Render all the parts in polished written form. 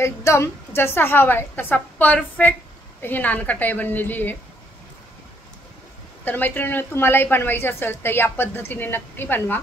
एकदम जसा हवाय तसा परफेक्ट ही नानकटाई बनलेली आहे। तर मैत्रिणी तुम्हालाही बनवायची असेल तर या पद्धतीने नक्की बनवा।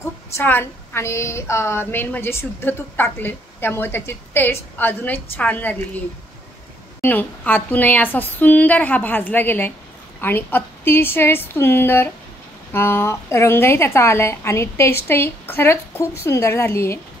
खूप छान आणि मेन म्हणजे शुद्ध तूप टाकले त्यामुळे त्याची टेस्ट अजूनही छान झालेली आहे। आतूनही असा सुंदर हा भाजला गेलाय आणि अतिशय सुंदर रंगही त्याचा आलाय आणि टेस्टही खरंच खूप सुंदर झाली आहे।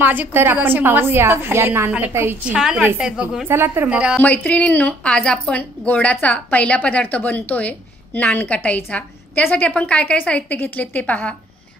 माझी तर आपण पाहूया या नानकटाईची छान वाटतात बघून। चला तर मग मैत्रिणींनो, आज आपण गोडाचा पहिला पदार्थ बनतोय नानकटाईचा। त्यासाठी आपण काय काय साहित्य घेतले ते पहा।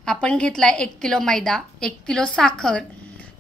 आपण घेतलाय 1 किलो मैदा, 1 किलो साखर,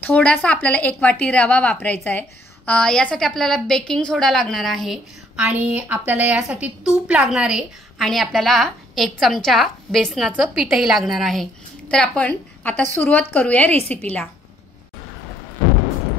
थोडासा आपल्याला 1 वाटी रवा वापरायचा आहे। यासाठी आपल्याला बेकिंग सोडा लागणार आहे आणि आपल्याला यासाठी तूप लागणार आहे आणि आपल्याला 1 चमचा बेसनाचं पीठही लागणार आहे। तर आपण आता सुरुवात करूया रेसिपीला।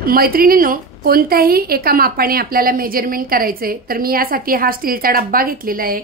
मैत्रिणींनो, कोणत्याही एका मापाने आपल्याला मेजरमेंट करायचंय तर मी यासाठी हा स्टीलचा डब्बा घेतलेला आहे।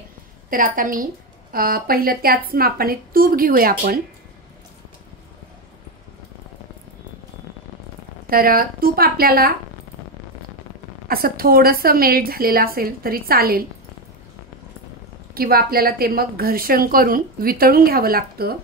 तर आता मी पहिलं त्याच मापाने तूप घेऊया आपण। तर तूप आपल्याला असं थोडंसं मेल्ट झालेलं असेल तरी चालेल किंवा आपल्याला ते मग घर्षण करून वितळून घ्यावं लागतं।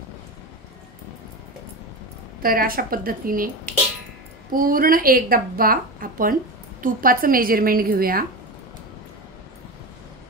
तर अशा पद्धतीने पूर्ण 1 डब्बा आपण तुपाचं मेजरमेंट घेऊया।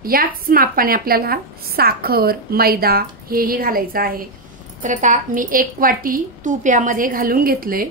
याच मापाने आपल्याला साखर, मैदा हेही घालायचं आहे। तर आता मी 1 वाटी तूप यामध्ये घालून घेतलंय।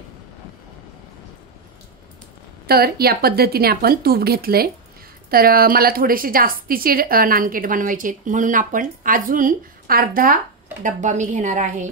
तर या पद्धतीने आपण तूप घेतलंय। तर मला थोडेसे जास्तीचे नानकेट बनवायचे म्हणून आपण अजून अर्धा डब्बा मी घेणार आहे।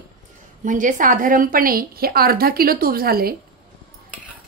म्हणजे साधारणपणे हे अर्धा किलो तूप झाले।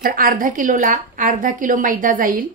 तर अर्धा किलोला अर्धा किलो मैदा जाईल,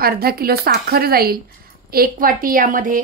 अर्धा किलो साखर जाईल, 1 वाटी यामध्ये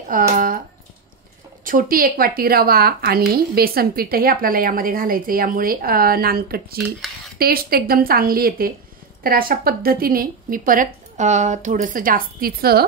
छोटी 1 वाटी रवा आणि बेसन पीठही आपल्याला यामध्ये घालायचं। यामुळे नानकटची टेस्ट एकदम चांगली येते। तर अशा पद्धतीने मी परत थोडंसं जास्तीचं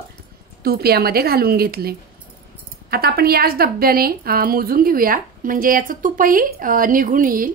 तूप यामध्ये घालून घेतले। आता आपण याच डब्याने मोजून घेऊया म्हणजे याचं तूपही निघून येईल।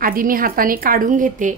आधी मी हाताने काढून घेते।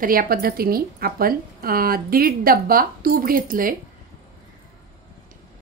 तर या पद्धतीने आपण 1.5 डब्बा तूप घेतलंय।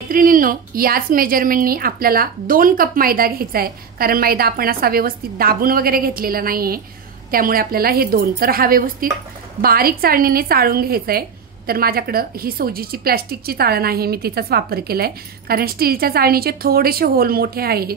मैत्रिणींनो, याच मेजरमेंटनी आपल्याला 2 कप मैदा घ्यायचा आहे कारण मैदा आपण असा व्यवस्थित दाबून वगैरे घेतलेला नाहीये त्यामुळे आपल्याला हे 2 तर हा व्यवस्थित बारीक चाळणीने चाळून घ्यायचा आहे। तर माझ्याकडे ही सोजीची प्लास्टिकची चाळण आहे, मी तिचाच वापर केलाय कारण स्टीलच्या चाळणीचे थोडेसे होल मोठे आहेत।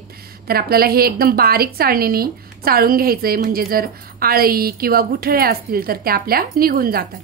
तर आपल्याला हे एकदम बारीक चाळणीने चाळून घ्यायचंय म्हणजे जर आळी किंवा गुठळे असतील तर त्या आपल्या निघून जातात।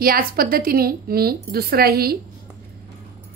याच पद्धतीने मी दुसराही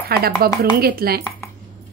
हा डब्बा भरून घेतलाय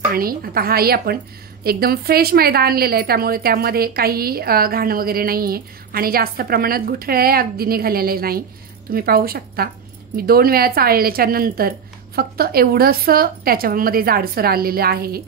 आणि आता हाही आपण एकदम फ्रेश मैदा आणलेला आहे त्यामुळे त्यामध्ये काही घाण वगैरे नाहीये आणि जास्त प्रमाणात गुठळे अगदी निघालेले नाही। तुम्ही पाहू शकता मी 2 वेळा चाळल्याच्या नंतर फक्त एवढंस त्याच्यामध्ये जाडसर आलेलं आहे,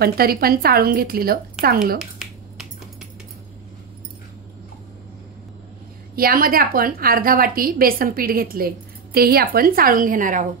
पण तरी पण चाळून घेतलेलं चांगलं। यामध्ये आपण अर्धा वाटी बेसन पीठ घेतले, तेही आपण चाळून घेणार आहोत।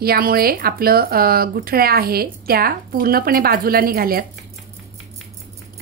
यामुळे आपलं गुठळ्या आहे त्या पूर्णपणे बाजूला निघाल्यात।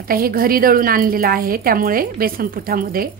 आता हे घरी दळून आणलेलं आहे त्यामुळे बेसन पिठामध्ये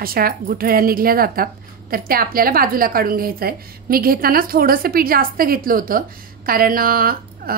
अशा गुठळ्या निघल्या जातात तर त्या आपल्याला बाजूला काढून घ्यायचं आहे। मी घेतानाच थोडंसं पीठ जास्त घेतलं होतं कारण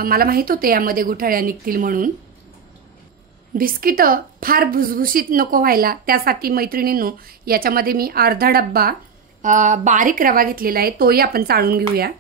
मला माहित होतं यामध्ये गुठळ्या निघतील म्हणून। बिस्किट फार भुसभुशीत नको व्हायला त्यासाठी मैत्रिणींनो याच्यामध्ये मी अर्धा डब्बा बारीक रवा घेतलेला आहे, तोही आपण चाळून घेऊया।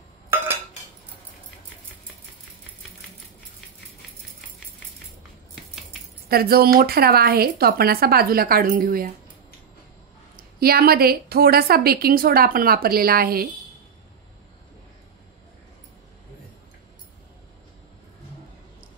तर जो मोठा रवा आहे तो आपण असा बाजूला काढून घेऊया। यामध्ये थोडासा बेकिंग सोडा आपण वापरलेला आहे।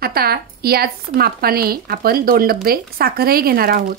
आता याच मापाने आपण 2 डब्बे साखरही घेणार आहोत।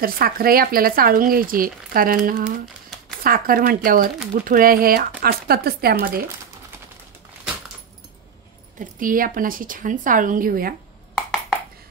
तर साखरही आपल्याला चाळून घ्यायची कारण साखर म्हटल्यावर गुठळ्या हे असतातच त्यामध्ये। तर ती आपण अशी छान चाळून घेऊया।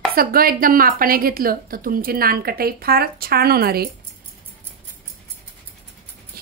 सगळं एकदम मापाने घेतलं तर तुमची नानकटाई फार छान होणार आहे।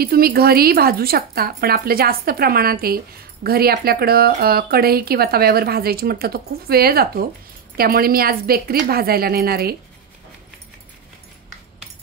ही तुम्ही घरी भाजू शकता, पण आपलं जास्त प्रमाणात आहे घरी आपल्याकडं कढई किंवा तव्यावर भाजायची म्हटलं तर खूप वेळ जातो, त्यामुळे मी आज बेकरीत भाजायला नेणार आहे.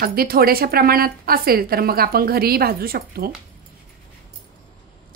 अगदी थोड्याशा प्रमाणात असेल तर मग आपण घरीही भाजू शकतो.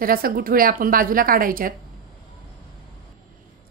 तर असं गुठळ्या आपण बाजूला काढायच्यात.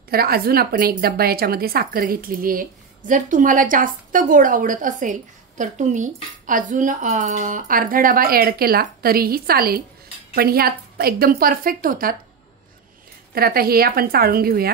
तर अजून आपण एक डब्बा याच्यामध्ये साखर घेतलेली आहे. जर तुम्हाला जास्त गोड आवडत असेल तर तुम्ही अजून अर्धा डबा ॲड केला तरीही चालेल, पण ह्यात एकदम परफेक्ट होतात. तर आता हे आपण चाळून घेऊया.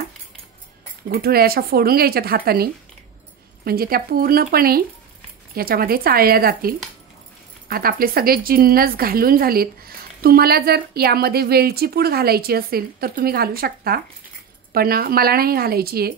गुठळ्या अशा फोडून घ्यायच्यात हाताने, म्हणजे त्या पूर्णपणे याच्यामध्ये चाळल्या जातील. आता आपले सगळे जिन्नस घालून झालेत. तुम्हाला जर यामध्ये वेलची पूड घालायची असेल तर तुम्ही घालू शकता, पण मला नाही घालायची आहे,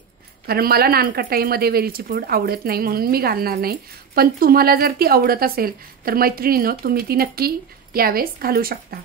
कारण मला नानकटाईमध्ये वेलची पूड आवडत नाही, म्हणून मी घालणार नाही. पण तुम्हाला जर ती आवडत असेल तर मैत्रिणींनो तुम्ही ती नक्की यावेळेस घालू शकता.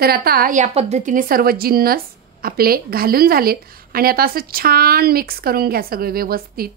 तर आता या पद्धतीने सर्व जिन्नस आपले घालून झालेत आणि आता असं छान मिक्स करून घ्या सगळे व्यवस्थित.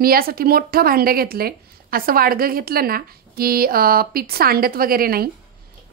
मी यासाठी मोठं भांडं घेतलंय. असं वाडगं घेतलं ना की पीठ सांडत वगैरे नाही.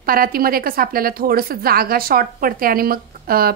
परातीमध्ये कसं आपल्याला थोडंसं जागा शॉर्ट पडते आणि मग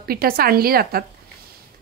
पीठ सांडली जातात.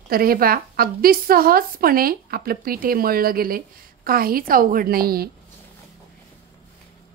तर हे पहा, अगदी सहजपणे आपलं पीठ हे मळलं गेले, काहीच अवघड नाहीये.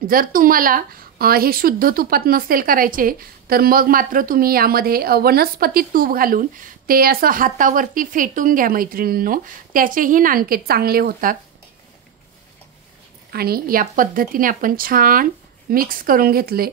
जर तुम्हाला हे शुद्ध तुपात नसेल करायचे तर मग मात्र तुम्ही यामध्ये वनस्पती तूप घालून ते असं हातावरती फेटून घ्या मैत्रिणींनो, त्याचेही नानके चांगले होतात. आणि या पद्धतीने आपण छान मिक्स करून घेतले.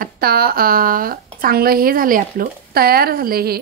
आता चांगलं हे झालंय, आपलं तयार झालंय हे.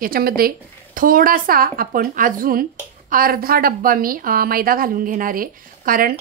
याच्यामध्ये थोडासा आपण अजून अर्धा डब्बा मी मैदा घालून घेणार आहे, कारण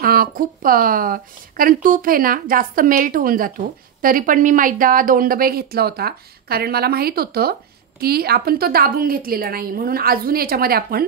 तूप आहे ना जास्त मेल्ट होऊन जातो. तरी पण मी मैदा 2 डबे घेतला होता, कारण मला माहित होतं की आपण तो दाबून घेतलेला नाही, म्हणून अजून याच्यामध्ये आपण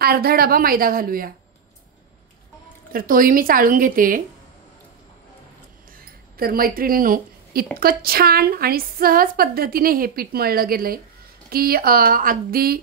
अर्धा डबा मैदा घालूया. तर तोही मी चाळून घेते. तर मैत्रिणींनो, इतकं छान आणि सहज पद्धतीने हे पीठ मळलं गेलंय की अगदी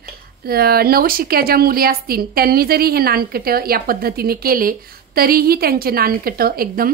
नवशिक्या ज्या मुली असतील त्यांनी जरी हे नानकट या पद्धतीने केले तरीही त्यांचे नानकट एकदम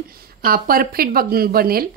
परफेक्ट बनेल.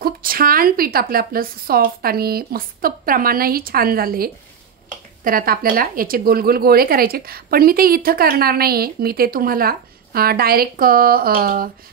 खूप छान पीठ आपलं सॉफ्ट आणि मस्त प्रमाणही छान झाले. तर आता आपल्याला याचे गोल गोल गोळे करायचे, पण मी ते इथं करणार नाहीये. मी ते तुम्हाला डायरेक्ट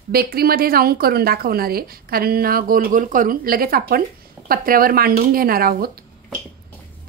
बेकरीमध्ये जाऊन करून दाखवणार आहे, कारण गोल गोल करून लगेच आपण पत्र्यावर मांडून घेणार आहोत.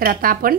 तर आता आपण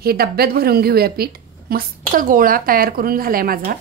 हे डब्यात भरून घेऊया पीठ. मस्त गोळा तयार करून झालाय माझा.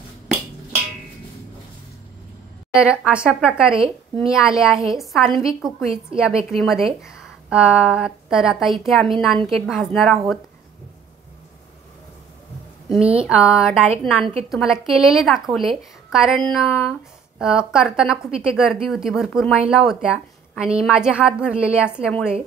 तर अशा प्रकारे मी आले आहे सान्वी कुकीज या बेकरीमध्ये. तर आता इथे आम्ही नानकेट भाजणार आहोत. मी डायरेक्ट नानकेट तुम्हाला केलेले दाखवले, कारण करताना खूप इथे गर्दी होती, भरपूर महिला होत्या आणि माझे हात भरलेले असल्यामुळे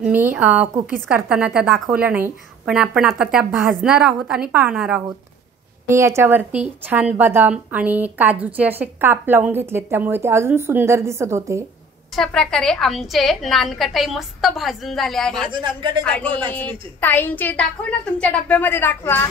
मी कुकीज करताना त्या दाखवल्या नाही. पण आपण आता त्या भाजणार आहोत आणि पाहणार आहोत. मी याच्यावरती छान बदाम आणि काजूचे असे काप लावून घेतलेत, त्यामुळे ते अजून सुंदर दिसत होते. अशा प्रकारे आमचे नानकटाई मस्त भाजून झाले आहेत. आणि ताईंचे दाखव ना, तुमच्या डब्यामध्ये दाखवा.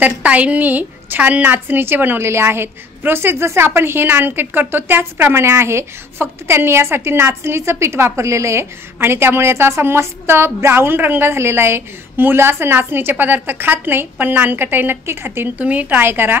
तर ताईंनी छान नाचणीचे बनवलेले आहेत. प्रोसेस जसं आपण हे नानकेट करतो त्याचप्रमाणे आहे, फक्त त्यांनी यासाठी नाचणीचं पीठ वापरलेलं आहे आणि त्यामुळे याचा असा मस्त ब्राऊन रंग झालेला आहे. मुलं असं नाचणीचे पदार्थ खात नाही, पण नानकटाई नक्की खातील. तुम्ही ट्राय करा.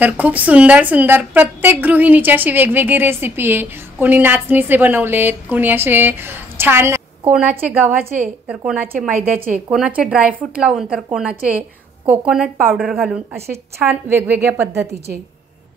तर खूप सुंदर सुंदर प्रत्येक गृहिणीची अशी वेगवेगळी रेसिपी आहे. कोणी नाचणीचे बनवलेत, कोणी असे छान, कोणाचे गव्हाचे तर कोणाचे मैद्याचे, कोणाचे ड्रायफ्रूट लावून तर कोणाचे कोकोनट पावडर घालून, असे छान वेगवेगळ्या पद्धतीचे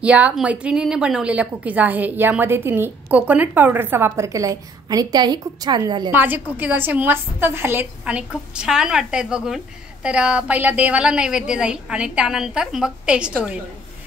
या मैत्रिणीने बनवलेल्या कुकीज आहे. यामध्ये तिने कोकोनट पावडरचा वापर केलाय आणि त्याही खूप छान झाल्या. माझे कुकीज असे मस्त झालेत आणि खूप छान वाटतायत बघून. तर पहिला देवाला नैवेद्य जाईल आणि त्यानंतर मग टेस्ट होईल.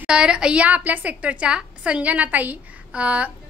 तर या आपल्या सेक्टरच्या संजनाताई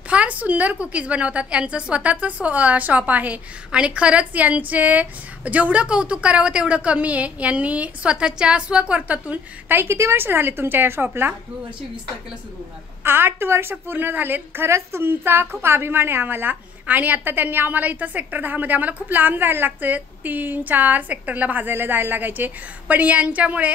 फार सुंदर कुकीज बनवतात. यांचं स्वतःचं शॉप आहे आणि खरंच यांचे जेवढं कौतुक करावं तेवढं कमी आहे. यांनी स्वतःच्या स्वखर्चातून. ताई, किती वर्ष झाले तुमच्या या शॉपला? 8 वर्ष 20 तारखेला सुरू होणार. 8 वर्ष पूर्ण झालेत. खरंच तुमचा खूप अभिमान आहे आम्हाला. आणि आता त्यांनी आम्हाला इथं सेक्टर 10 मध्ये आम्हाला खूप लांब जायला लागतं, 3-4 सेक्टरला भाजायला जायला लागायचे, पण यांच्यामुळे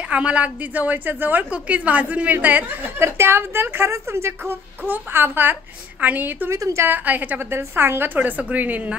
आम्हाला अगदी जवळच्या जवळ कुकीज भाजून मिळत आहेत। तर त्याबद्दल खरंच तुमचे खूप खूप आभार। आणि तुम्ही तुमच्या ह्याच्याबद्दल सांगा थोडंसं गृहिणींना।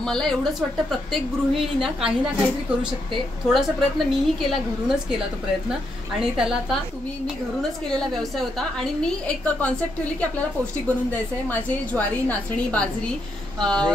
मला एवढंच वाटतं, प्रत्येक गृहिणी ना काही ना काहीतरी करू शकते। थोडासा प्रयत्न मीही केला, घरूनच केला तो प्रयत्न, आणि त्याला आता मी घरूनच केलेला व्यवसाय होता। आणि मी एक कॉन्सेप्ट ठेवली की आपल्याला पौष्टिक बनवून द्यायचं आहे। माझे ज्वारी, नाचणी, बाजरी,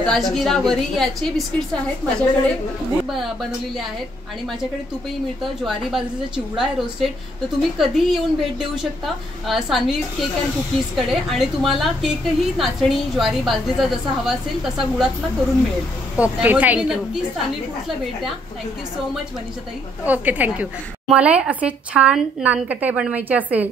राजगिरा, वरी याचे बिस्किट्स आहेत माझ्याकडे, गुड बनवलेले आहेत, आणि माझ्याकडे तूपही मिळतं। ज्वारी बाजरीचा चिवडा आहे रोस्टेड, तर तुम्ही कधीही येऊन भेट देऊ शकता सान्वी केक अँड कुकीज कडे, आणि तुम्हाला केकही नाचणी, ज्वारी, बाजरीचा जसा हवा असेल तसा गुळातला करून मिळेल। Okay, thank you. नक्कीच सान्वी फूड्सला भेट द्या। थँक्यू सो मच मनीषाताई। Okay, thank you. मला असे छान नानकटाई बनवायचे असेल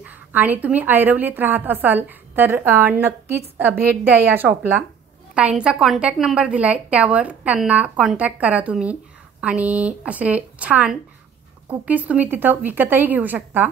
आणि तुम्ही ऐरवलीत राहत असाल तर नक्कीच भेट द्या या शॉपला। ताईंचा कॉन्टॅक्ट नंबर दिलाय, त्यावर त्यांना कॉन्टॅक्ट करा तुम्ही, आणि असे छान कुकीज तुम्ही तिथं विकतही घेऊ शकता,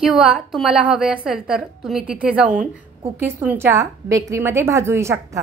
किंवा तुम्हाला हवे असेल तर तुम्ही तिथे जाऊन कुकीज तुमच्या बेकरीमध्ये भाजूही शकता।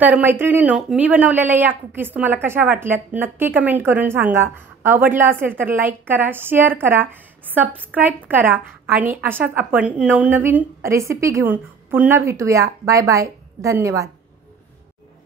तर मैत्रिणींनो, मी बनवलेल्या या कुकीज तुम्हाला कशा वाटल्यात नक्की कमेंट करून सांगा। आवडला असेल तर लाईक करा, शेअर करा, सबस्क्राईब करा, आणि अशाच आपण नवनवीन रेसिपी घेऊन पुन्हा भेटूया। बाय बाय, धन्यवाद।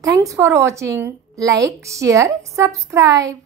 Thanks for watching. Like, share, subscribe.